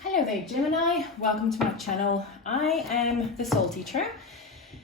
Hello there, Gemini. Welcome to my channel. I am the soul teacher,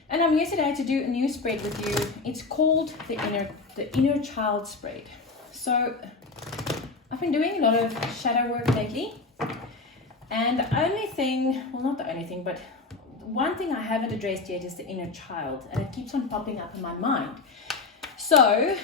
and I'm here today to do a new spread with you. It's called the inner child spread. So I've been doing a lot of shadow work lately, and the only thing, well, not the only thing, but one thing I haven't addressed yet is the inner child, and it keeps on popping up in my mind. So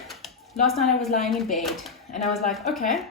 last night I was lying in bed, and I was like, okay,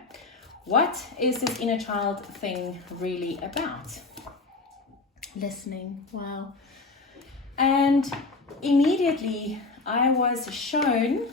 what is this inner child thing really about? Listening, wow. And immediately I was shown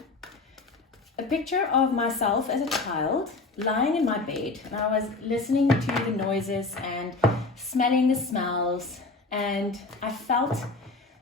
a picture of myself as a child lying in my bed, and I was listening to the noises and smelling the smells, and I felt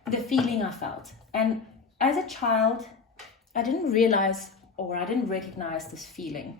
the feeling I felt. And as a child, I didn't realize, or I didn't recognize this feeling.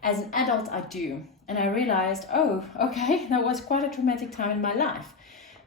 As an adult, I do. And I realized, oh, okay, that was quite a traumatic time in my life.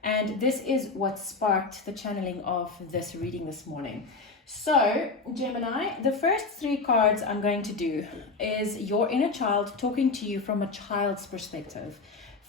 And this is what sparked the channeling of this reading this morning. So, Gemini, the first three cards I'm going to do is your inner child talking to you from a child's perspective,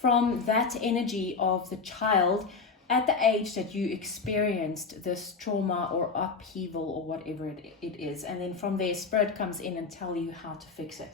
from that energy of the child at the age that you experienced this trauma or upheaval or whatever it is. And then from there, Spirit comes in and tell you how to fix it.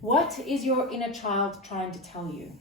What is your inner child trying to tell you?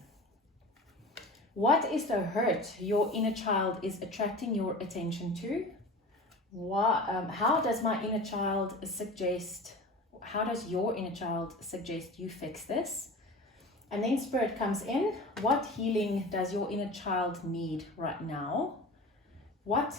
What is the hurt your inner child is attracting your attention to? How does my inner child suggest, how does your inner child suggest you fix this? And then Spirit comes in. What healing does your inner child need right now? What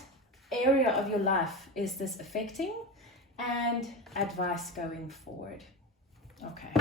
area of your life is this affecting? And advice going forward. Okay.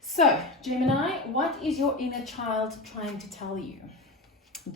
So, Gemini, what is your inner child trying to tell you?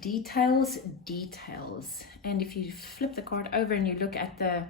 Details, details. And if you flip the card over and you look at the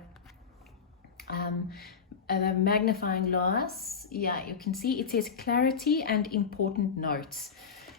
magnifying glass, yeah, you can see it says clarity and important notes.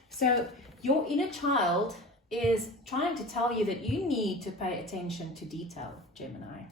So, your inner child is trying to tell you that you need to pay attention to detail, Gemini.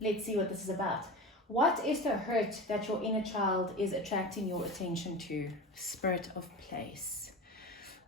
Let's see what this is about. What is the hurt that your inner child is attracting your attention to? Spirit of place.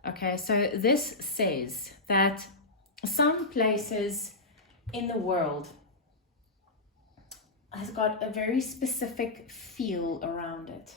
Okay, so this says that some places in the world has got a very specific feel around it.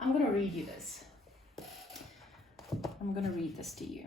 I'm going to read you this. I'm going to read this to you.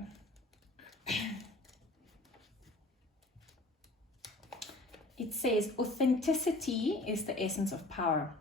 It says, authenticity is the essence of power.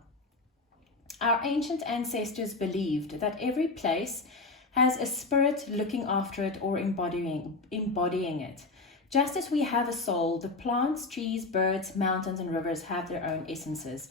Our ancient ancestors believed that every place has a spirit looking after it or embodying it. Just as we have a soul, the plants, trees, birds, mountains, and rivers have their own essences.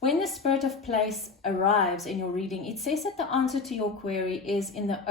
When the spirit of place arrives in your reading, it says that the answer to your query is in the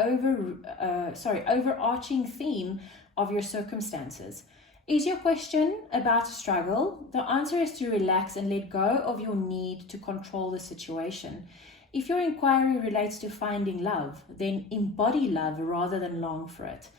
overarching theme of your circumstances. Is your question about a struggle? The answer is to relax and let go of your need to control the situation. If your inquiry relates to finding love, then embody love rather than long for it.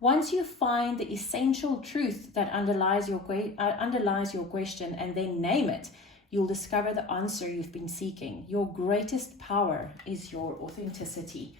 Once you find the essential truth that underlies your question and then name it, you'll discover the answer you've been seeking. Your greatest power is your authenticity.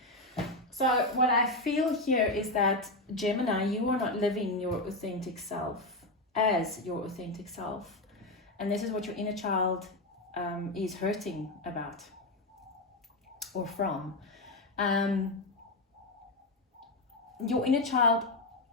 So what I feel here is that, Gemini, you are not living your authentic self as your authentic self. And this is what your inner child is hurting about or from. Your inner child,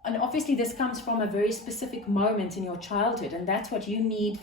and obviously this comes from a very specific moment in your childhood, and that's what you need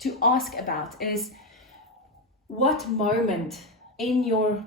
to ask about is what moment in your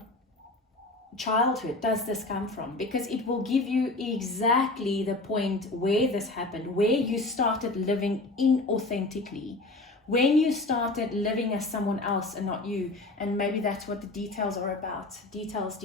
childhood does this come from, because it will give you exactly the point where this happened, where you started living inauthentically, when you started living as someone else and not you. And maybe that's what the details are about. Details,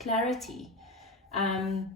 clarity. And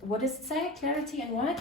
what does it say? Clarity and what?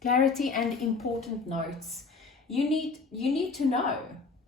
Clarity and important notes. You need to know,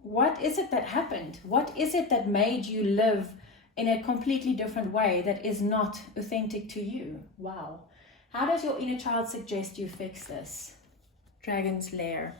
what is it that happened? What is it that made you live in a completely different way that is not authentic to you? Wow. How does your inner child suggest you fix this? Dragon's Lair.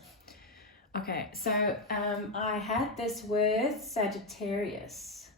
Okay, so I had this with Sagittarius.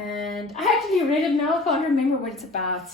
And I actually read it now. I can't remember what it's about.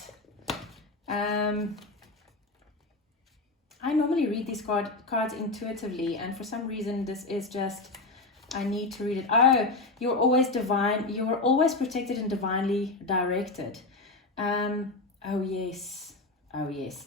I normally read these cards intuitively, and for some reason this is just, I need to read it. Oh, you're always divine. You are always protected and divinely directed. Oh yes. Oh yes.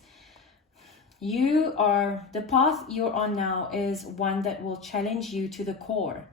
The path you're on now is one that will challenge you to the core.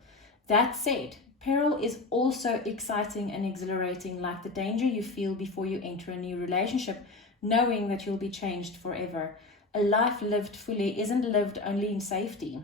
That said, peril is also exciting and exhilarating, like the danger you feel before you enter a new relationship, knowing that you'll be changed forever. A life lived fully isn't lived only in safety.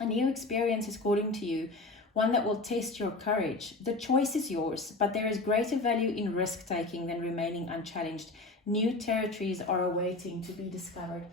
A new experience is calling to you, one that will test your courage. The choice is yours, but there is greater value in risk-taking than remaining unchallenged. New territories are awaiting to be discovered.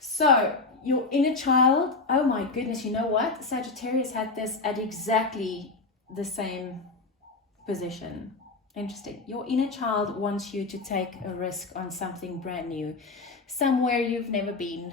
So, your inner child, oh my goodness, you know what? Sagittarius had this at exactly the same position. Interesting. Your inner child wants you to take a risk on something brand new, somewhere you've never been,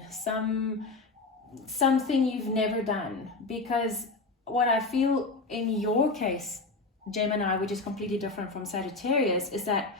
something you've never done. Because what I feel in your case, Gemini, which is completely different from Sagittarius, is that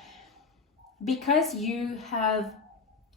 because you have,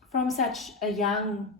from such a young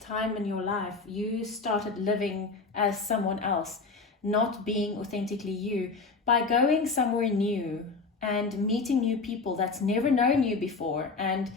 time in your life, you started living as someone else, not being authentically you. By going somewhere new and meeting new people that's never known you before and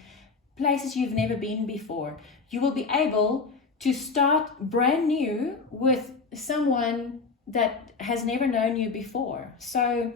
places you've never been before, you will be able to start brand new with someone that has never known you before. So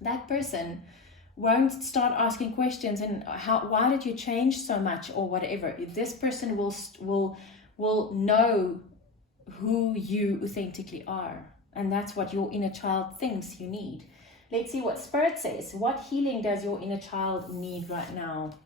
that person won't start asking questions and why did you change so much or whatever. This person will know who you authentically are. And that's what your inner child thinks you need. Let's see what Spirit says. What healing does your inner child need right now?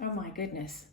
Oh my goodness.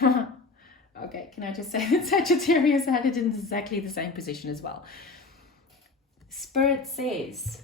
Okay, can I just say that Sagittarius had it in exactly the same position as well. Spirit says,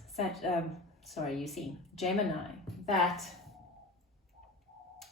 Gemini, that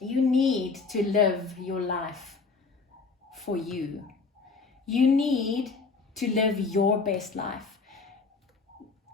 you need to live your life for you. You need to live your best life.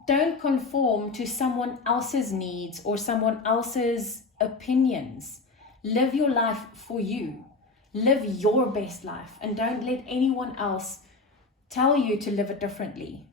Don't conform to someone else's needs or someone else's opinions. Live your life for you. Live your best life, and don't let anyone else tell you to live it differently.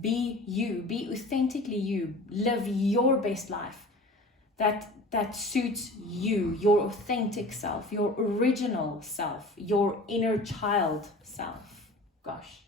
Be you, be authentically you. Live your best life that suits you, your authentic self, your original self, your inner child self. Gosh,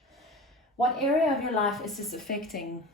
what area of your life is this affecting?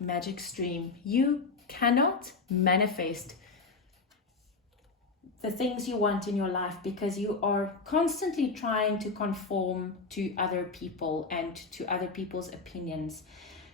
Magic stream. You cannot manifest the things you want in your life because you are constantly trying to conform to other people and to other people's opinions.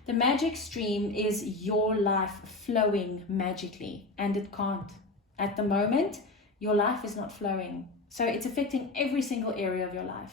The magic stream is your life flowing magically, and it can't. At the moment, your life is not flowing. So it's affecting every single area of your life.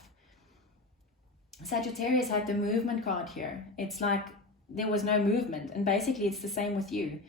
Sagittarius had the movement card here. It's like there was no movement, and basically it's the same with you.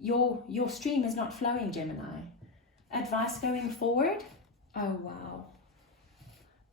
Your stream is not flowing, Gemini. Advice going forward? Oh wow.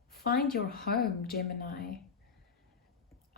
Find your home, Gemini.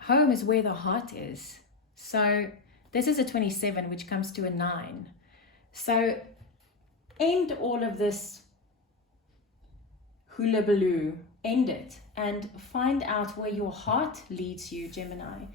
Home is where the heart is. So this is a 27, which comes to a 9. So end all of this hullabaloo. End it and find out where your heart leads you, Gemini.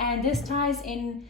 And this ties in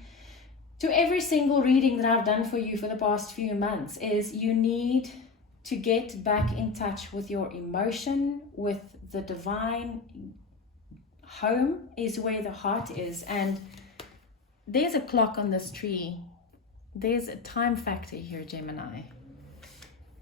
to every single reading that I've done for you for the past few months, is you need to get back in touch with your emotion, with the divine. Home is where the heart is. And there's a clock on this tree. There's a time factor here, Gemini.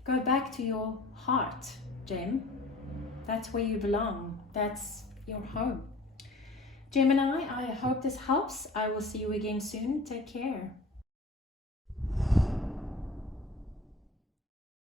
Go back to your heart, Gem. That's where you belong. That's your home. Gemini, I hope this helps. I will see you again soon. Take care.